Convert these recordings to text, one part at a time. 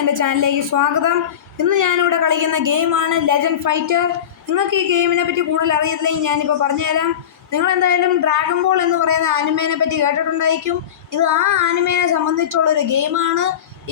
എൻ്റെ ചാനലിലേക്ക് സ്വാഗതം. ഇന്ന് ഞാനിവിടെ കളിക്കുന്ന ഗെയിമാണ് ലെജൻഡ് ഫൈറ്റർ. നിങ്ങൾക്ക് ഈ ഗെയിമിനെ പറ്റി കൂടുതൽ അറിയത്തില്ലെങ്കിൽ ഞാനിപ്പോൾ പറഞ്ഞുതരാം. നിങ്ങളെന്തായാലും ഡ്രാഗൺ ബോൾ എന്ന് പറയുന്ന ആനിമേനെ പറ്റി കേട്ടിട്ടുണ്ടായിരിക്കും. ഇത് ആ ആനിമേനെ സംബന്ധിച്ചുള്ളൊരു ഗെയിമാണ്.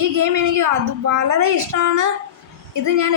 ഈ ഗെയിം എനിക്ക് വളരെ ഇഷ്ടമാണ്. ഇത് ഞാൻ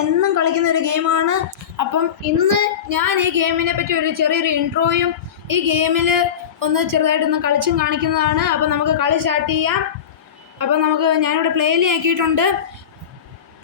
എന്നും കളിക്കുന്ന ഒരു ഗെയിമാണ്. അപ്പം ഇന്ന് ഞാൻ ഈ ഗെയിമിനെ പറ്റി ഒരു ചെറിയൊരു ഇൻട്രോയും ഈ ഗെയിമിൽ ഒന്ന് ചെറുതായിട്ടൊന്ന് കളിച്ചും കാണിക്കുന്നതാണ്. അപ്പം നമുക്ക് കളി സ്റ്റാർട്ട് ചെയ്യാം. അപ്പോൾ ഞാനിവിടെ പ്ലേയിൽ ആക്കിയിട്ടുണ്ട്.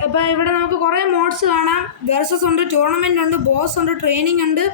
അപ്പോൾ ഇവിടെ നമുക്ക് കുറേ മോഡ്സ് കാണാം. വേഴ്സസ് ഉണ്ട്, ടൂർണമെൻ്റ് ഉണ്ട്, ബോസ് ഉണ്ട്, ട്രെയിനിങ് ഉണ്ട്.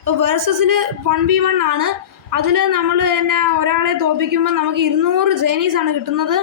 അപ്പോൾ വേഴ്സസിൽ 1v1 ആണ്. അതിൽ നമ്മൾ തന്നെ ഒരാളെ തോൽപ്പിക്കുമ്പോൾ നമുക്ക് 200 ജേനീസാണ് കിട്ടുന്നത്.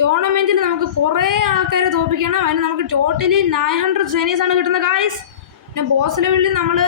ടൂർണമെൻറ്റിൽ നമുക്ക് കുറേ ആൾക്കാരെ തോൽപ്പിക്കണം. അതിന് നമുക്ക് ടോട്ടലി 900 ജേനീസാണ് കിട്ടുന്നത് ഗായ്സ്. പിന്നെ ബോസ് ലെവലിൽ നമ്മൾ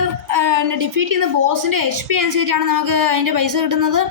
ഡിഫീറ്റ് ചെയ്യുന്ന ബോസിൻ്റെ HP അനുസരിച്ചാണ് നമുക്ക് അതിൻ്റെ പൈസ കിട്ടുന്നത്.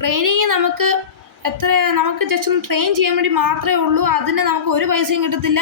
ട്രെയിനിങ് നമുക്ക് ജസ്റ്റ് ഒന്ന് ട്രെയിൻ ചെയ്യാൻ വേണ്ടി മാത്രമേ ഉള്ളൂ. അതിന് നമുക്ക് ഒരു പൈസയും കിട്ടത്തില്ല.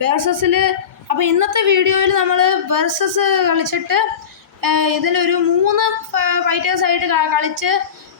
വേഴ്സസിൽ അപ്പോൾ ഇന്നത്തെ വീഡിയോയിൽ നമ്മൾ വേഴ്സസ് കളിച്ചിട്ട് ഇതിലൊരു 3 ഫൈറ്റേഴ്സായിട്ട് കളിച്ച്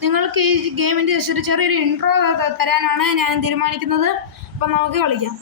നിങ്ങൾക്ക് ഈ ഗെയിമിൻ്റെ ചെറിയൊരു ഇൻട്രോ തരാനാണ് ഞാൻ തീരുമാനിക്കുന്നത്. അപ്പം നമുക്ക് കളിക്കാം.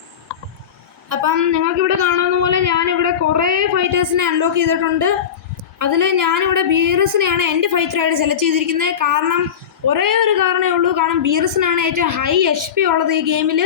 അപ്പം നിങ്ങൾക്കിവിടെ കാണുന്ന പോലെ ഞാനിവിടെ കുറേ ഫൈറ്റേഴ്സിനെ അൺലോക്ക് ചെയ്തിട്ടുണ്ട്. അതിൽ ഞാനിവിടെ ബീറസിനെയാണ് എൻ്റെ ഫൈറ്ററായിട്ട് സെലക്ട് ചെയ്തിരിക്കുന്നത്. കാരണം ഒരേ ഒരു കാരണമേ ഉള്ളൂ. കാരണം ബീറസിനാണ് ഏറ്റവും ഹൈ HP ഉള്ളത് ഈ ഗെയിമിൽ.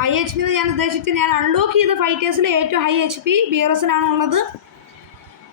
ഹൈ HP എന്ന് ഞാൻ ഉദ്ദേശിച്ച് ഞാൻ അൺലോക്ക് ചെയ്ത ഫൈറ്റേഴ്സിൽ ഏറ്റവും ഹൈ HP ബീറസിനാണ് ഉള്ളത്.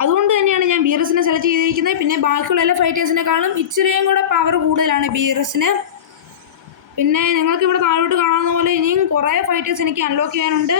അതുകൊണ്ട് തന്നെയാണ് ഞാൻ ബീറസിനെ സെലക്ട് ചെയ്തിരിക്കുന്നത്. പിന്നെ ബാക്കിയുള്ള എല്ലാ ഫൈറ്റേഴ്സിനെക്കാളും ഇച്ചിരിയും കൂടെ പവർ കൂടുതലാണ് ബീറസിന്. പിന്നെ നിങ്ങൾക്കിവിടെ താഴോട്ട് കാണാവുന്ന പോലെ ഇനിയും കുറേ ഫൈറ്റേഴ്സ് എനിക്ക് അൺലോക്ക് ചെയ്യാനുണ്ട്.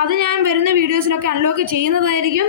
അത് ഞാൻ വരുന്ന വീഡിയോസിലൊക്കെ അൺലോക്ക് ചെയ്യുന്നതായിരിക്കും.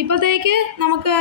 ഇപ്പോഴത്തേക്ക് നമുക്ക്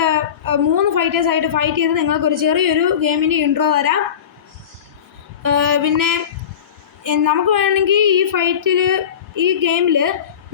3 ഫൈറ്റേഴ്സായിട്ട് ഫൈറ്റ് ചെയ്ത് നിങ്ങൾക്കൊരു ചെറിയൊരു ഗെയിമിൻ്റെ ഇൻട്രോ തരാം. പിന്നെ നമുക്ക് വേണമെങ്കിൽ ഈ ഗെയിമിൽ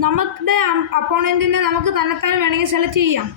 നമ്മുടെ അപ്പോണൻറ്റിനെ നമുക്ക് തന്നെത്താൻ വേണമെങ്കിൽ സെലക്ട് ചെയ്യാം.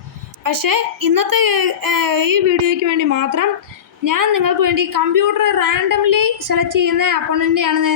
പക്ഷേ ഇന്നത്തെ ഈ വീഡിയോയ്ക്ക് വേണ്ടി മാത്രം ഞാൻ നിങ്ങൾക്ക് വേണ്ടി കമ്പ്യൂട്ടർ റാൻഡംലി സെലക്ട് ചെയ്യുന്ന അപ്പോണൻറ്റിനെയാണ്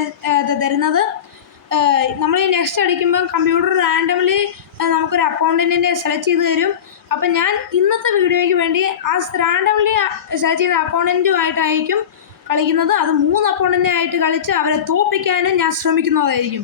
തരുന്നത്. നമ്മൾ ഈ നെക്സ്റ്റ് അടിക്കുമ്പം കമ്പ്യൂട്ടർ റാൻഡംലി നമുക്കൊരു അപ്പോണൻറ്റിനെ സെലക്ട് ചെയ്ത് തരും. അപ്പം ഞാൻ ഇന്നത്തെ വീഡിയോയ്ക്ക് വേണ്ടി ആ റാൻഡംലി സെലക്ട് ചെയ്ത അപ്പോണൻറ്റുമായിട്ടായിരിക്കും കളിക്കുന്നത്. അത് 3 അപ്പോണൻറ്റിനെ ആയിട്ട് കളിച്ച് അവരെ തോൽപ്പിക്കാനും ഞാൻ ശ്രമിക്കുന്നതായിരിക്കും.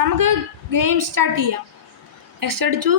നമുക്ക് ഗെയിം സ്റ്റാർട്ട് ചെയ്യാം. നെക്സ്റ്റ് അടിച്ചു.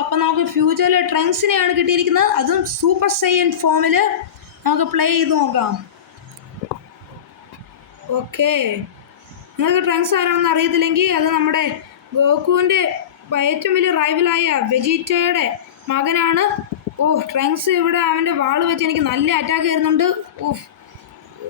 അപ്പം നമുക്ക് ഫ്യൂച്ചറിൽ ട്രങ്ക്സിനെയാണ് കിട്ടിയിരിക്കുന്നത്. അതും സൂപ്പർ സൈയൻ ഫോമിൽ നമുക്ക് പ്ലേ ചെയ്ത് നോക്കാം. ഓക്കെ, നിങ്ങൾക്ക് ട്രങ്ക്സ് ആരാണെന്ന് അറിയത്തില്ലെങ്കിൽ അത് നമ്മുടെ ഗോകുവിൻ്റെ ഏറ്റവും വലിയ റൈവലായ വെജിറ്റയുടെ മകനാണ്. ട്രങ്ക്സ് ഇവിടെ അവൻ്റെ വാള് വെച്ച് എനിക്ക് നല്ല അറ്റാക്ക് വരുന്നുണ്ട്.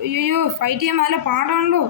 അയ്യോ, ഫൈറ്റ് ചെയ്യാൻ നല്ല പാടാണല്ലോ.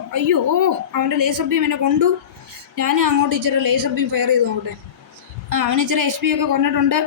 അവൻ്റെ ലേസർ ബീം എന്നെ കൊണ്ടു. ഞാൻ അങ്ങോട്ട് ഇച്ചിരി ലേസർ ബീം ഫയർ ചെയ്ത് നോക്കട്ടെ. അവന് ഇച്ചിരി HP ഒക്കെ കുറഞ്ഞിട്ടുണ്ട്.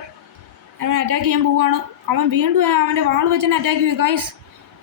അവൻ അറ്റാക്ക് ചെയ്യാൻ പോവുകയാണ്. അവൻ വീണ്ടും അവൻ്റെ വാൾ വെച്ച് തന്നെ അറ്റാക്ക് ചെയ്യും ഗൈസ്.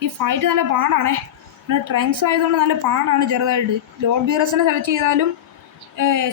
ഈ ഫൈറ്റ് നല്ല പാടാണേ. പിന്നെ ട്രങ്ക്സ് ആയതുകൊണ്ട് നല്ല പാടാണ് ചെറുതായിട്ട്. ലോഡ് ബീറസിനെ സെലക്ട് ചെയ്താലും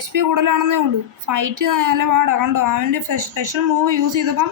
HP കൂടുതലാണെന്നേ ഉള്ളൂ. ഫൈറ്റ് നല്ല പാടാണ്. കണ്ടോ, അവൻ്റെ സ്പെഷ്യൽ മൂവ് യൂസ് ചെയ്തപ്പം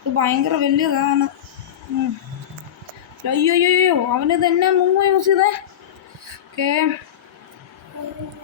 ഇത് ഭയങ്കര വലിയതാണ്. അയ്യോ, അവന് തന്നെ മൂവ് യൂസ് ചെയ്തേ.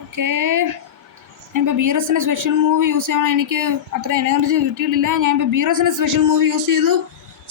ഓക്കേ ഞാനിപ്പോൾ ബീറസിൻ്റെ സ്പെഷ്യൽ മൂവ് യൂസ് ചെയ്യണം. എനിക്ക് അത്ര എനർജി കിട്ടിയിട്ടില്ല. ഞാനിപ്പോൾ ബീറസിൻ്റെ സ്പെഷ്യൽ മൂവ് യൂസ് ചെയ്തു.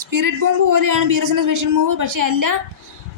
സ്പിരിറ്റ് ബോംബ് പോലെയാണ് ബീറസിൻ്റെ സ്പെഷ്യൽ മൂവ്. പക്ഷേ അല്ല,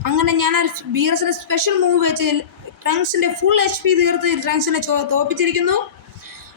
അങ്ങനെ ഞാൻ ആ ബീറസിൻ്റെ സ്പെഷ്യൽ മൂവ് വെച്ച് ട്രങ്ക്സിൻ്റെ ഫുൾ HP തീർത്ത് ട്രങ്ക്സിനെ തോൽപ്പിച്ചിരിക്കുന്നു.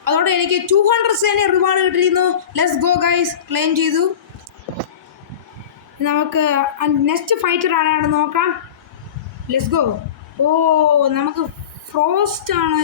അതോടെ എനിക്ക് 200 സേന റിവാർഡ് കിട്ടിയിരുന്നു. Let's go guys. ക്ലെയിം ചെയ്തു. നമുക്ക് നെക്സ്റ്റ് ഫൈറ്റർ ആരാണ് നോക്കാം. Let's go. നമുക്ക് ഫ്രോസ്റ്റ് ആണോ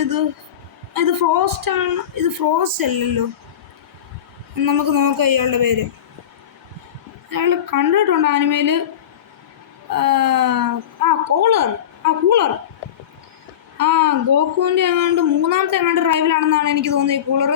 ഇത് ഫ്രോസ്റ്റാണ്. ഇത് ഫ്രോസ്റ്റ് അല്ലല്ലോ. നമുക്ക് നോക്കാം ഇയാളുടെ പേര്. അയാൾ കണ്ടിട്ടുണ്ട് ആനിമയിൽ. കൂളർ. ഗോകുവിൻ്റെ എങ്ങാണ്ട് 3ാമത്തെ എങ്ങാണ്ട് റൈവലാണെന്നാണ് എനിക്ക് തോന്നിയത് കൂളർ.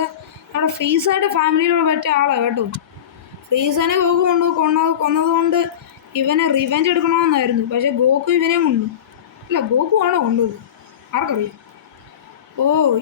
അവിടെ ഫ്രീസായിട്ട് ഫാമിലിയിലുള്ള പറ്റിയ ആളാണ് കേട്ടോ. ഫ്രീസാനെ ഗോകു കൊന്നതുകൊണ്ട് ഇവനെ റിവെഞ്ച് എടുക്കണമെന്നായിരുന്നു. പക്ഷേ ഗോകു ഇവനെ കൊണ്ടു. അല്ല, ഗോകു ആണോ കൊണ്ടത് ആർക്കറിയാം.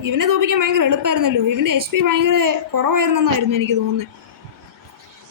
ഇവനെ തോൽപ്പിക്കാൻ ഭയങ്കര എളുപ്പമായിരുന്നല്ലോ. ഇവൻ്റെ HP ഭയങ്കര കുറവായിരുന്നെന്നായിരുന്നു എനിക്ക് തോന്നുന്നത്.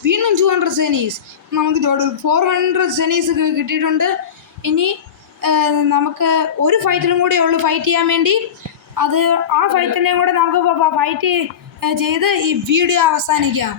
വീണ്ടും 200 സെനീസ്. നമുക്ക് 400 സെനീസ് കിട്ടിയിട്ടുണ്ട്. ഇനി നമുക്ക് ഒരു ഫൈറ്റിലും കൂടെ ഉള്ളൂ ഫൈറ്റ് ചെയ്യാൻ വേണ്ടി. ആ ഫൈറ്റിനെയും കൂടെ നമുക്ക് ഫൈറ്റ് ചെയ്ത് ഈ വീഡിയോ അവസാനിക്കാം.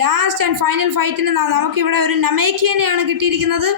ലാസ്റ്റ് ആൻഡ് ഫൈനൽ ഫൈറ്റിന് നമുക്കിവിടെ ഒരു നമേക്കിയനെയാണ് കിട്ടിയിരിക്കുന്നത്.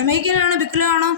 നമേക്കിയനാണ് ബിക്കിലാണോ?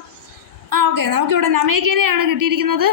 ഓക്കെ, നമുക്കിവിടെ നമേക്കിയനെയാണ് കിട്ടിയിരിക്കുന്നത്.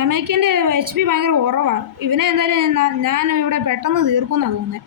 നമേക്കിൻ്റെ HP ഭയങ്കര കുറവാണ്. ഇവനെ എന്തായാലും ഞാൻ ഇവിടെ പെട്ടെന്ന് തീർക്കുമെന്നാണ് തോന്നുന്നത്.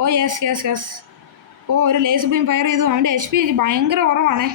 ഓ യെസ്. ഓ ഒരു ലേസർ ബീം ഫയർ ചെയ്തു. അവൻ്റെ HP ഭയങ്കര കുറവാണേ.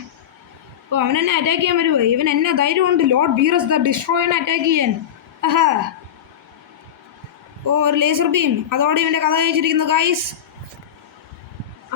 ഓ അവനെന്നെ അറ്റാക്ക് ചെയ്യാൻ വരുമോ? ഇവൻ എന്നെ ധൈര്യമുണ്ട് ലോർഡ് ബീറസ് ദ ഡിസ്ട്രോയിനെ അറ്റാക്ക് ചെയ്യാൻ. ആഹാ. ഓ ഒരു ലേസർ ബീം. അതോടെ ഇവൻ്റെ കഥ കഴിച്ചിരിക്കുന്നു ഗൈസ്.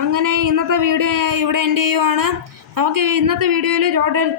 അങ്ങനെ ഇന്നത്തെ വീഡിയോ ഞാൻ ഇവിടെ എൻഡ് ചെയ്യുവാണ്. നമുക്ക് ഇന്നത്തെ വീഡിയോയിൽ ടോട്ടൽ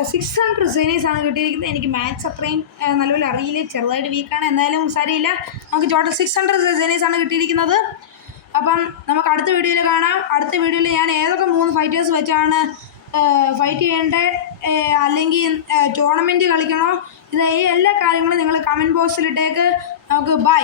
600 സെനീസാണ് കിട്ടിയിരിക്കുന്നത്. എനിക്ക് മാത്സ് അത്രയും നല്ലപോലെ അറിയില്ല, ചെറുതായിട്ട് വീക്കാണ്, എന്തായാലും സാരമില്ല. നമുക്ക് ടോട്ടൽ 600 സെനീസാണ് കിട്ടിയിരിക്കുന്നത്. അപ്പം നമുക്ക് അടുത്ത വീഡിയോയിൽ കാണാം. അടുത്ത വീഡിയോയിൽ ഞാൻ ഏതൊക്കെ 3 ഫൈറ്റേഴ്സ് വെച്ചാണ് ഫൈറ്റ് ചെയ്യേണ്ടത്, അല്ലെങ്കിൽ ടൂർണമെൻറ്റ് കളിക്കണോ, ഇത് ഈ എല്ലാ കാര്യങ്ങളും നിങ്ങൾ കമൻറ്റ് ബോക്സിലിട്ടേക്ക്. നമുക്ക് ബൈ.